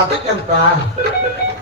galaতে কেনতা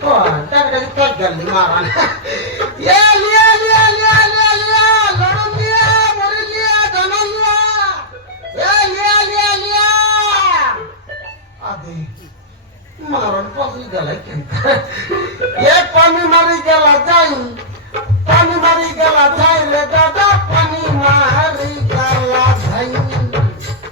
তো টাকা টাকা গেলি মারান ইয়া লিয়া লিয়া লিয়া লিয়া লিয়া লড়ু লিয়া মরি লিয়া জানান লিয়া ইয়া লিয়া লিয়া লিয়া আদি মারান পসি গেলে কেনতা এ পানি মারি গেলা যাই পানি মারি গেলা যাই রে দাদা পানি মারি গেলা যাই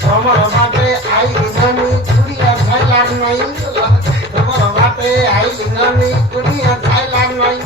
তোমার বাটে আইলি নামি কুড়িয়া ঝাইলার নাই তোমার বাটে আইলি নামি কুড়িয়া ঝাইলার নাই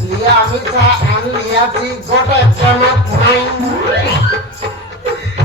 লিয়া আমি চা আনলিয়াছি গোটা জামাত নাই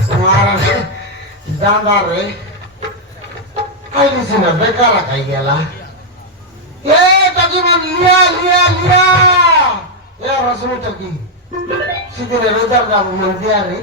তোমার দাদা রে আইলিছি না বেকার খাই গেলা এ টাকিমান লিয়া লিয়া লিয়া এ রসমি টাকি সিদিনে রোজার গাবো মন দিয়া রে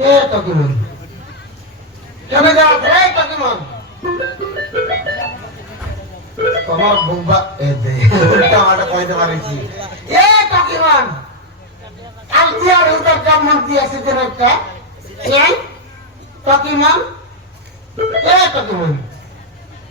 এ টাকিমান কেন যাও রে টাকিমান তোমার বুম্বা এ দে টামাটা কইতে পারিছি এ টাকিমান আল দিয়া রোজার গাব মন দিয়া সিদিনে একটা এ টাকিমান এ টাকিমান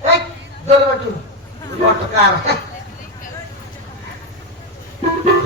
এই জোরে বাটু পটকার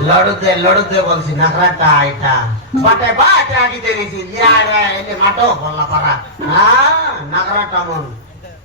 লড়ু দে বলছি নাকরাটা এটা বাটে বাটে আগে দেরিছি লিয়া রে এলে মাটো বললা পারা হ্যাঁ নাকরাটা মন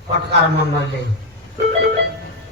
পটকার মন নইলে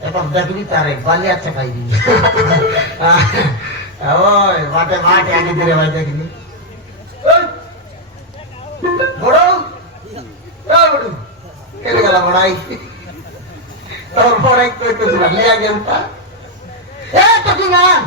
এখন দেখবি তারে বালিয়া চাকাইবি ওই বাটে বাটে আগে দেরে ভাই দেখবি বড় বড় কেন গেল বড়াই তোর পরে কই কই লিয়া গেলতা এ টাকিমান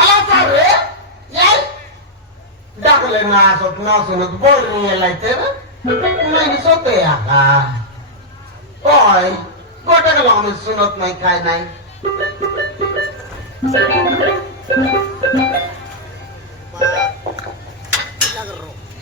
আলাদা রে এই ডাকলে না সত না শুনে বল নিয়ে লাইতে নাই সতে আকা ওই গোটা গেল আমি শুনত নাই খাই নাই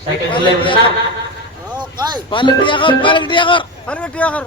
সাইকেল চলে না ও কাই পালক দিয়া কর পালক দিয়া কর পালক দিয়া কর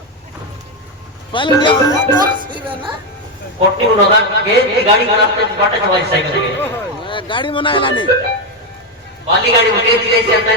পালক দিয়া কর সিবে না कोटी को लगा के गाड़ी खराब पे बाटे चलाई साइकिल के गाड़ी बनाएला नहीं वाली गाड़ी उठे दी जैसे अपने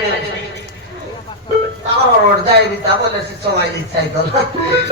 तावर रोड जाए भी तावले से चलाई साइकिल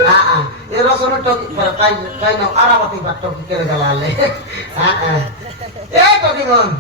हां ये रसोने टोकी पर काई न आरामती बात टोकी करे गलाले हां ए टोकी मन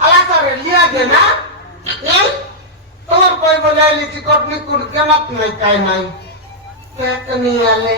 आला सारे लिया के ना ए तोर कोई बोलाई ली कोटनी कुल के मत नहीं काई नहीं के कनी आले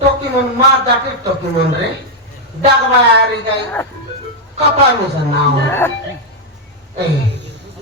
टोकीमन मा जाके टोकीमन रे डाकबायारी गाई कपाल मुसन नाम ए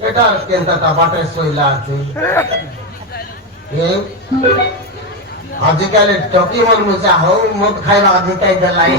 এটা কেনটা বাটে সইলা আছে এই আজকাল টকিমন মুসা হো মদ খাইবা দিতাই দেলাই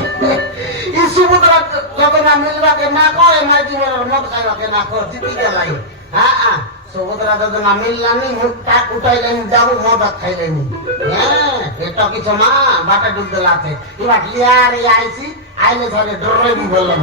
ই সুবুতরা যবে না মিলবা কে না কয় মাই জীবন মদ খাইবা কে না কর জিতি গেলাই হ্যাঁ সুবুতরা যবে না মিললানি মুখটা উঠাইলেন যাবো মদ খাইলেনি হ্যাঁ এটা কিছু না বাটা ডুব দেলাতে এবার লিয়ার আইছি আইলে ধরে ডরে দি বললাম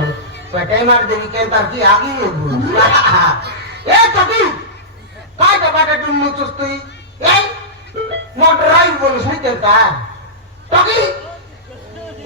পেটে মার দেবি কেন তার কি আগি এ টকি কাই বাটা ডুব মুচুস তুই এই মোটরাই বলিস নি কেন তার টকি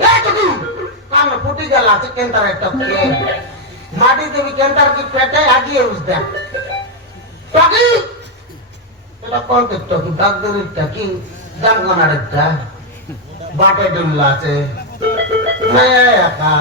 এ টকি কান ফুটি গেলা কেন তার টকি মাটি দেবি কেন তার কি পেটে আগিয়ে উস দে টকি এটা কোন টকি ডাক্তারের টকি জানগনার একটা বাটে ডুল্লা আছে মায়া একা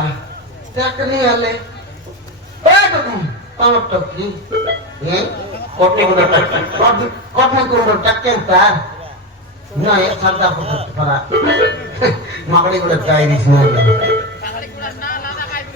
চাকরি হলে এ টকি আমার টকি এ কোটনি কোন টকি তার না এ সাদা পড়া মাগড়ি গুলো চাই দিস না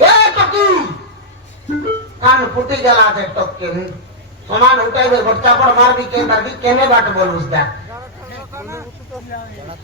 এ টকি কান ফুটি গেলা আছে টকি সমান উঠাইবে ভটকা পড় মারবি কেনে বাট বলুস দা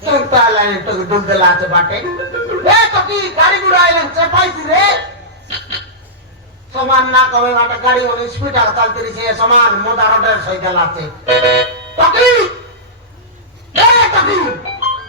কেনতা লাইন তো ডুব দেলা আছে বাটে এ টকি গাড়ি গুড়া আইলেন চাপাইছি রে সমান না কবে বাটে গাড়ি ওই স্পিড আর চালতে দিছে সমান মোটা রোডের সাইকেল আছে টকি এ টকি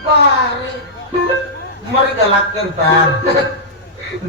বারে মরি গেলা কেনতা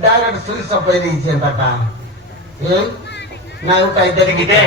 ডাইরেক্ট সুইচ অফ হয়ে দিয়েছে টাটা এই নাই উঠাই দেখি দে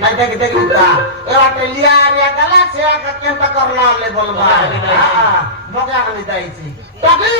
নাই দেখি দেখি তা এবারে লিয়া রে গলা সে কেনতা করলা লে বলবা হ্যাঁ মজা আমি যাইছি টকি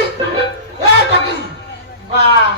এ টকি বাহ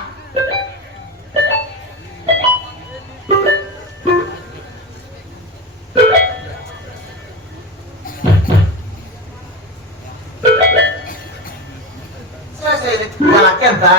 কেনতা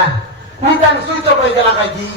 নিতান সুইচ অফ হয়ে গেল কাকি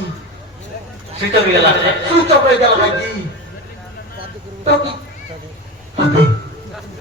সুইচ অফ গেল সুইচ অফ হয়ে গেল কাকি তো কি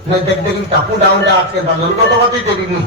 না দেখ দেখি টাপু ডাউন দা আজকে বাংলা কত কথাই দেখিনি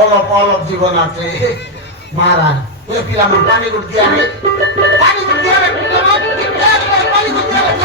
অলপ অলপ জীবন আছে মারা এ পিলাম পানি গুড় দিয়া রে পানি গুড় দিয়া রে পানি গুড় দিয়া রে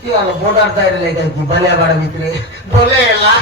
কি হলো বর্ডার সাইডে লেগে কি বালিয়াবাড়ার ভিতরে বলে এলা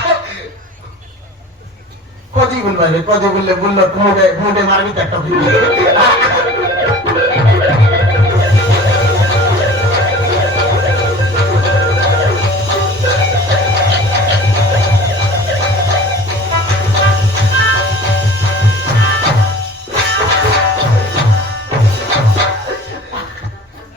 কতি বলবে কতি বললে বললো মুডে মুডে মারবি তো একটা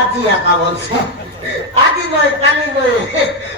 আজি একা বলছি আজি নয় কালি নয়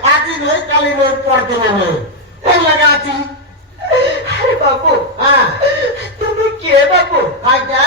আজি নয় কালি নয় পড়তে নয় কোন লাগে আজি আরে বাবু হ্যাঁ তুমি কে বাবু ভাইটা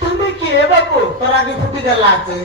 তুমি কে বাবু তোরা কি ফুটি গেল আছে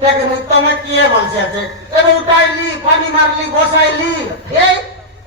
দেখেন তোমার কি বলছে আছে এবার উঠাইলি পানি মারলি বসাইলি এই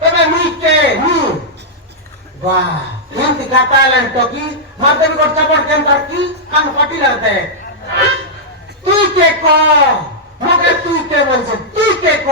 এবার মুইকে বাহ এমনি কাটালেন তো কি মারতে বি করতে পড়তেন তার কি কান পাটি লাগতে তুই কে ক মগে তুই কে বলছে তুই কে ক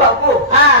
বাবু হ্যাঁ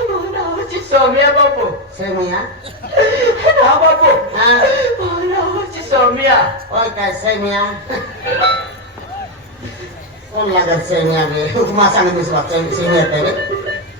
আমার নাম হচ্ছে সৌমিয়া বাবু সে মিয়া না বাবু হ্যাঁ আমার নাম হচ্ছে সৌমিয়া ওই কে সে মিয়া কোন লাগে সে মিয়া বে উপমা সামনে মিসবা সে মিয়া তে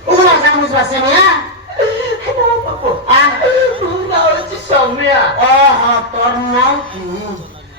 উপমা সামনে মিসবা সে মিয়া না বাবু হ্যাঁ আমার নাম হচ্ছে সৌমিয়া ও হ্যাঁ তোর নাম কি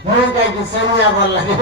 মই কাই কি সে মিয়া বল লাগে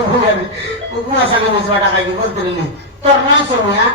উপমা সামনে মিসবা টাকা কি বলতে নি তোর নাম সে মিয়া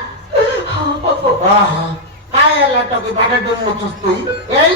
হ্যাঁ বাবু আহা কাই এলা টকি বাটা ডুম মুছস তুই এই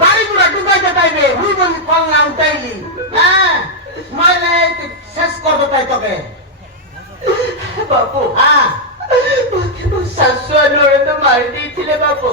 বাড়ি পুরা ডুবাইতে তাইবে মুই বলি কল না উঠাইলি হ্যাঁ মাইলে শেষ করব তাই তোকে বাবু হ্যাঁ মতে ମୋ ଶାଶୁ ଆଉ ନଣନ୍ଦ ମାରି ଦେଇଥିଲେ ବାବୁ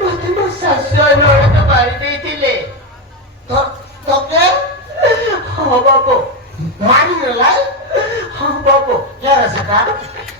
ମତେ ମୋ ଶାଶୁ ଆଉ ନଣନ୍ଦ ମାରି ଦେଇଥିଲେ তোকে ହଁ ବାବୁ মারি লাই ହଁ ବାବୁ কে রে সেটা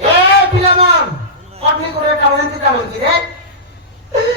এ পিলামন কটনি করে কামন কি রে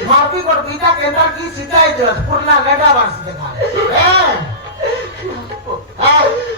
মারপি করবি তা কেন্দ্র কি সিটাই দিস পুরনা লেডা বাসি দেখা হ্যাঁ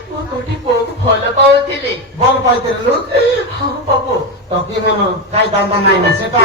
ମୁଁ କୋଉଠି ପୁଅକୁ ଭଲ ପାଉଥିଲି বল পাইতে লুক ହଁ ବାବୁ টকি মন কাই দান্দা নাই না সেটা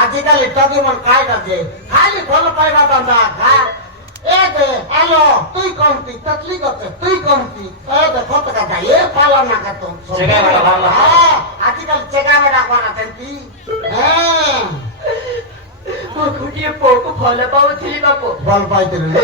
আজিকালি টকি মন কাই আছে খালি ভাল পাইবা দান্দা গা এ দে আলো তুই কমতি ততলি করতে তুই কমতি এ দে কত কথা এ পালা না কত চেগা বেটা ভালো হ্যাঁ আজিকালি চেগা বেটা করা তেন্তি হ্যাঁ ମୁଁ ଗୋଟିଏ ପୁଅକୁ ଭଲ ପାଉଥିଲି ବାବୁ বল পাইতে লুক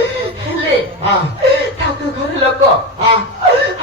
ହେଲେ হ্যাঁ ତାଙ୍କ ଘର ଲୋକ হ্যাঁ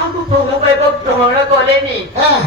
ଆମ ଭଲ ପାଇବା ଗ୍ରହଣ କଲେନି হ্যাঁ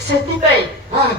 ସେଥିପାଇଁ হ্যাঁ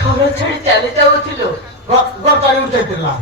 ଘର ଛାଡି ଚାଲି ଯାଉଥିଲୁ গতারি উঠাইতিলা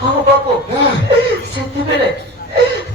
ହଁ ବାବୁ হ্যাঁ ସେତେବେଳେ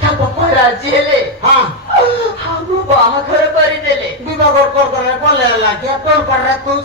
ତା ବାପା ରାଜି ହେଲେ হ্যাঁ ଆମ ବାହାଘର କରିଦେଲେ বিবাহ করে বলে লাগে তোর পরে তুই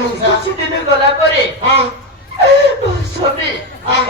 মিশা କିଛି ଦିନ ଗଲା ପରେ হ্যাঁ ମୋ ସ୍ୱାମୀ হ্যাঁ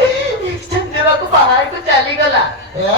ଏକ୍ଜାମ ଦେବାକୁ ବାହାରକୁ ଚାଲିଗଲା এ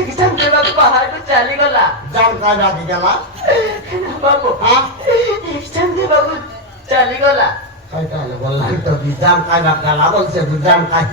ଏକ୍ଜାମ ଦେବାକୁ ବାହାରକୁ ଚାଲିଗଲା জান কাই রাখি গেলা ନା ବାବୁ হ্যাঁ ଏକ୍ଜାମ ଦେବାକୁ ଚାଲିଗଲା খাই তাহলে বললাম তো কি জান খাই না গেলা বলছে তুই জান খাই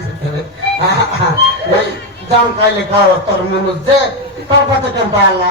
নাই জান খাইলে খাও তোর মনুষ যে তোর কাছে কেন পাইলা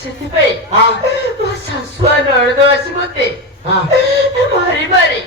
ସେଥିପାଇଁ হ্যাঁ ମୋ ଶାଶୁ ଆଉ ନଣନ୍ଦ ଆସି ମତେ হ্যাঁ ମାରି ମାରି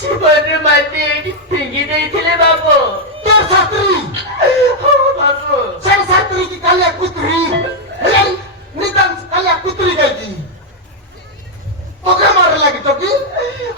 ଜୀବନରୁ ମାଟି ଏଇଠି ଫିଙ୍ଗି ଦେଇଥିଲେ ବାବୁ তোর ছাত্রী ହଁ ବାବୁ সেই ছাত্রী কি কালিয়া কুতরি এই নিতান কালিয়া কুতরি গাইছি তোকে মারে লাগি তো কি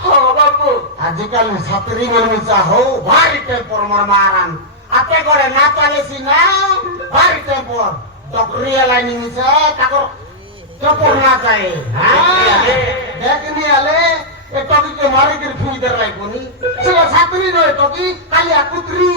ହଁ বাবু আজিকালি ছাত্রী মানুষ হও ভারী টেম্পর মারান আতে করে না চালেছি না ভারী টেম্পর ডক্টরি লাইনি নিছে তাকর টেম্পর না চাই হ্যাঁ দেখনি আলে এ টকিকে মারি করে ফুইদের লাইবনি সেটা ছাত্রী নয় টকি কালিয়া কুতরি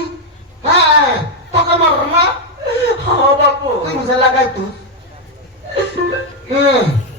হ্যাঁ তোকে মার না হ্যাঁ বাবু তুই মিশে লাগাই তুই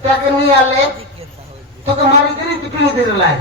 তাকে নিয়ে আলে তোকে মারি দিলি পিটুনি দিলে লাই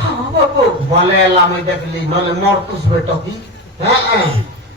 হ্যাঁ বাবু বলে এলাম ওই দেখলি নলে মর তুসবে টকি হ্যাঁ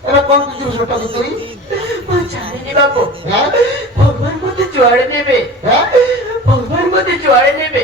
এরা কোন কিছু টকি তুই ও জানিনি বাবু হ্যাঁ ভগবান মধ্যে জোয়ারে নেবে হ্যাঁ ভগবান মধ্যে জোয়ারে নেবে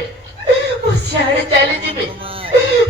ও শহরে চলে যাবে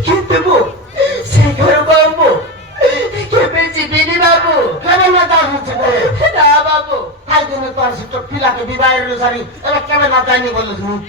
কিন্তু বউ সে ঘর পাবো কেবে যাবিনি বাবু কেন না তার হচ্ছে করে না বাবু তাই জন্য তোর সে তোর পিলাকে বিবাহের সারি এবার কেন না যায়নি বলিস মুখ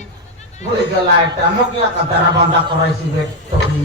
ভুলে গেল একটা মকিয়া কাতারা বান্ধা করাইছি বে টকি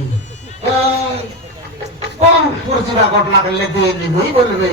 কম পরিচিতা ঘটনা করলে দিয়ে দিবি বলবি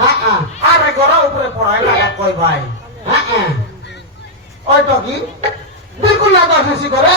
হ্যাঁ আরে ঘর উপরে পড়ায় লাগা কই ভাই হ্যাঁ ওই টকি বিলকুল না দর্শি করে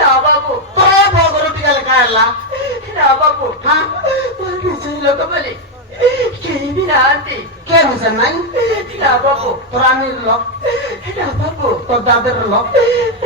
না বাবু তোরা বড় করে টিকালে কায়লা না বাবু হ্যাঁ ওর কিছু লোক বলে কেবি না আনতে কে মিশন নাই না বাবু তোর আনির লোক না বাবু তোর দাদের লোক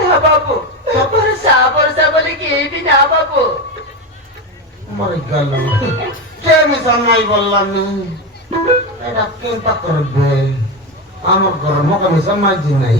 না বাবু ওর সাবরসা বলে কেবি না বাবু মরে গেল কে মিশন নাই বললাম নি এটা কেনটা করবে আমার ঘরে মকা মিশন নাই জি নাই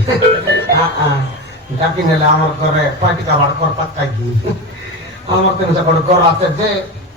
ডাকি নিলে আমার ঘরে পার্টি কাবার করতা থাকি আমার তো মিশা করে ঘর আছে যে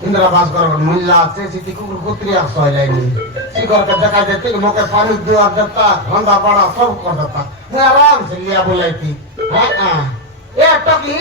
ইন্দ্রাবাস ঘর মিল্লা আছে সেটি কুকুর কুত্রি আর সয় যায়নি সে ঘরকে দেখা যেতে মুখে পানি দেওয়া দেতা রন্ধা বাড়া সব কর দেতা মুই আরাম সে লিয়া বলাইতি এ টকি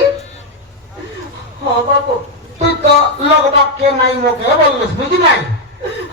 হ্যাঁ বাবু তুই তো লোক বাক্যে নাই মুখে বললিস বুঝি নাই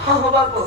হ্যাঁ বাবু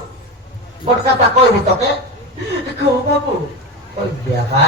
বটকাতা কইবি তোকে গো বাবু ওই বেকা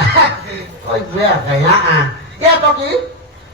এ টকি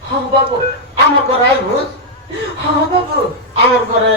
হ্যাঁ বাবু আমার ঘরে আইবুস হ্যাঁ বাবু আমার ঘরে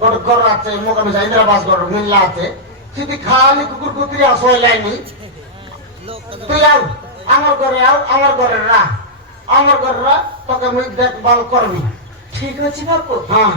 গোটে ঘর আছে মোকামে ইন্দ্রাবাস ঘর মিল্লা আছে সেটি খালি কুকুর কুকুরি আসয় লাইনি তুই আও আমার ঘরে আও আমার ঘরে রা আমার ঘরে রা তোকে মুই দেখভাল করবি ঠিক আছে বাবু হ্যাঁ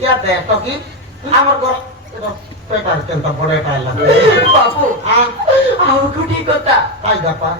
ইয়াতে তো কি আমার ঘর পেটার চিন্তা পড়ে পাইলা বাবু হ্যাঁ ଆଉ ଗୋଟିଏ କଥା তাই গাপা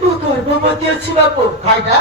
ମୁଁ ଗର୍ଭବତୀ ଅଛି ବାବୁ খাইটা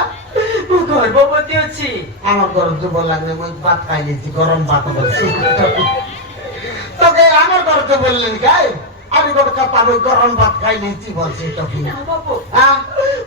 ମୁଁ ଗର୍ଭବତୀ ଅଛି আমার ঘর যুব লাগলে মুই ভাত খাই নিয়েছি গরম ভাত বলছি তোকে আমার ঘর তো বললেন গাই আমি গোট কাপা মুই গরম ভাত খাই নিয়েছি বলছি তোকে ନା ବାବୁ হ্যাঁ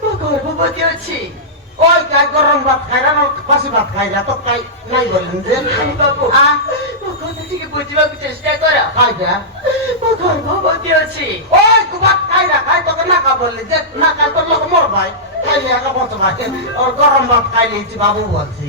ମୁଁ ଗର୍ଭବତী ଅଛି ওই কাই গরম ভাত খাই না বাসি ভাত খাই না তো কাই নাই বললেন যে ନାଇଁ ବାବୁ হ্যাঁ ମୋ କଥା ଟିକେ ବୁଝିବାକୁ ଚେଷ୍ଟା କର খাইটা ମୁଁ ଗର୍ଭବତୀ ଅଛି ওই তু ভাত খাই না খাই তোকে না কা বললি যে না কা তোর লোক মোর ভাই খাইলে একা বসে ভাই ওর গরম ভাত খাই নিয়েছি বাবু বলছি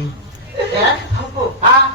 হ্যাঁ ବାବୁ হ্যাঁ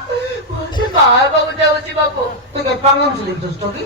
ମୋତେ ବାହା ହେବାକୁ ଯାଉଛି ବାବୁ তুই কে পাঙ্গম ছিলি দুষ্ট কি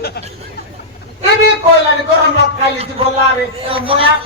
এবি কইলানি গরম ভাত খাই নিয়েছি বললা রে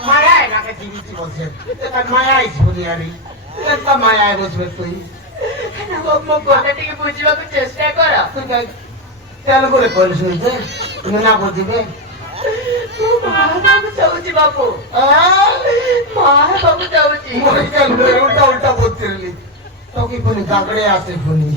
মায়ায় নাকে দিয়েছি বলছে এটা মায়াই শুনি আরে এটা মায়ায় বুঝবে তুই ନା ବାବୁ ମୋ କଥା ଟିକେ ବୁଝିବାକୁ ଚେଷ୍ଟା କର তুই কে তেল করে কইলিস নিজে তুমি না বুঝিবে ମୁଁ ବାହା ହେବାକୁ ଚାହୁଁଛି ବାବୁ ବାହା ହେବାକୁ ଚାହୁଁଛି উল্টা উল্টা বলছিলি তোকে কোনি গাগড়ে আছে কোনি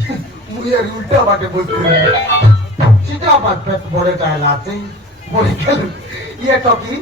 মুই আর উল্টা বাটে বলছিলি সেটা আবার পেট বড়ে টাইল আছে বলে গেল ইয়ে টকি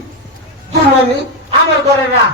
তুমি আমার ঘরে রাখ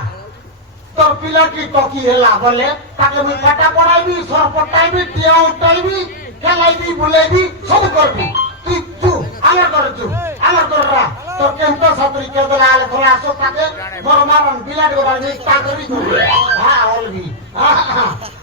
তোর পিলা কি টকি হেলা বলে তাকে মুই কাটা পড়াইবি সর পটাইবি টিয়া উঠাইবি খেলাইবি বুলাইবি সব করবি তুই আমার ঘরে আমার ঘরে রাখ তোর কেমন ছাত্রী কে বলে আলে ঘরে আসো তাকে বড় মারন বিলাট গোড়া নিয়ে তাগরি করবি হ্যাঁ অলবি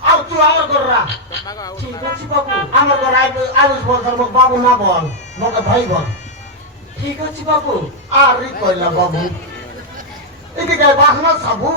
আর তুই আমার ঘরে রাখ ঠিক ଅଛି ବାବୁ আমার ঘরে আইবিস বল তোর মোক বাবু না বল মোকে ভাই বল ঠিক ଅଛି ବାବୁ আর রি কইলা বাবু এদিকে বাসনা সাবু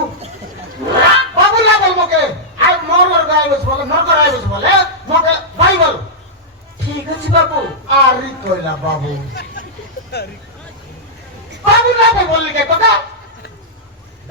বাবু না বল মোকে আই মোর ঘরে আইবিস বলে মোর ঘরে আইবিস বলে মোকে ভাই বল ঠিক ଅଛି ବାବୁ আর রি কইলা বাবু বাবু না বললি কে কথা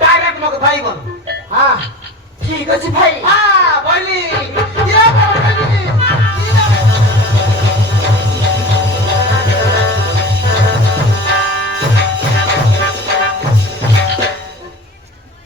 ডাইরেক্ট মোকে ভাই বল হ্যাঁ ঠিক ଅଛି ଭାଇ হ্যাঁ বলি ইয়া বলি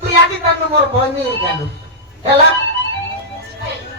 তুই আদি তার মোর ভয় নিয়ে গেল হেলা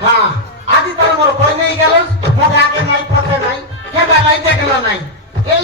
হ্যাঁ আদি তার মোর ভয় নিয়ে গেল মোকে আগে নাই পথে নাই কেবা নাই দেখলো নাই এই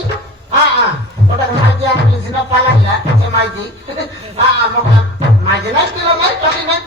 হ্যাঁ ওটা মাইজি আমি সিনা পালাইলা সে মাইজি হ্যাঁ মোকে মাইজি নাই কিলো নাই টাকি নাই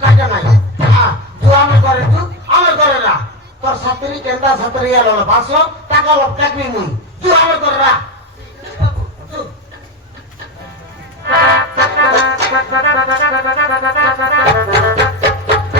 কাটা নাই হ্যাঁ তুই আমার ঘরে রা তোর ছাত্রী কেন্দা ছাত্রী এলো পাঁচশো টাকা লোক কাটবি মুই তুই আমার তোর রা বাবু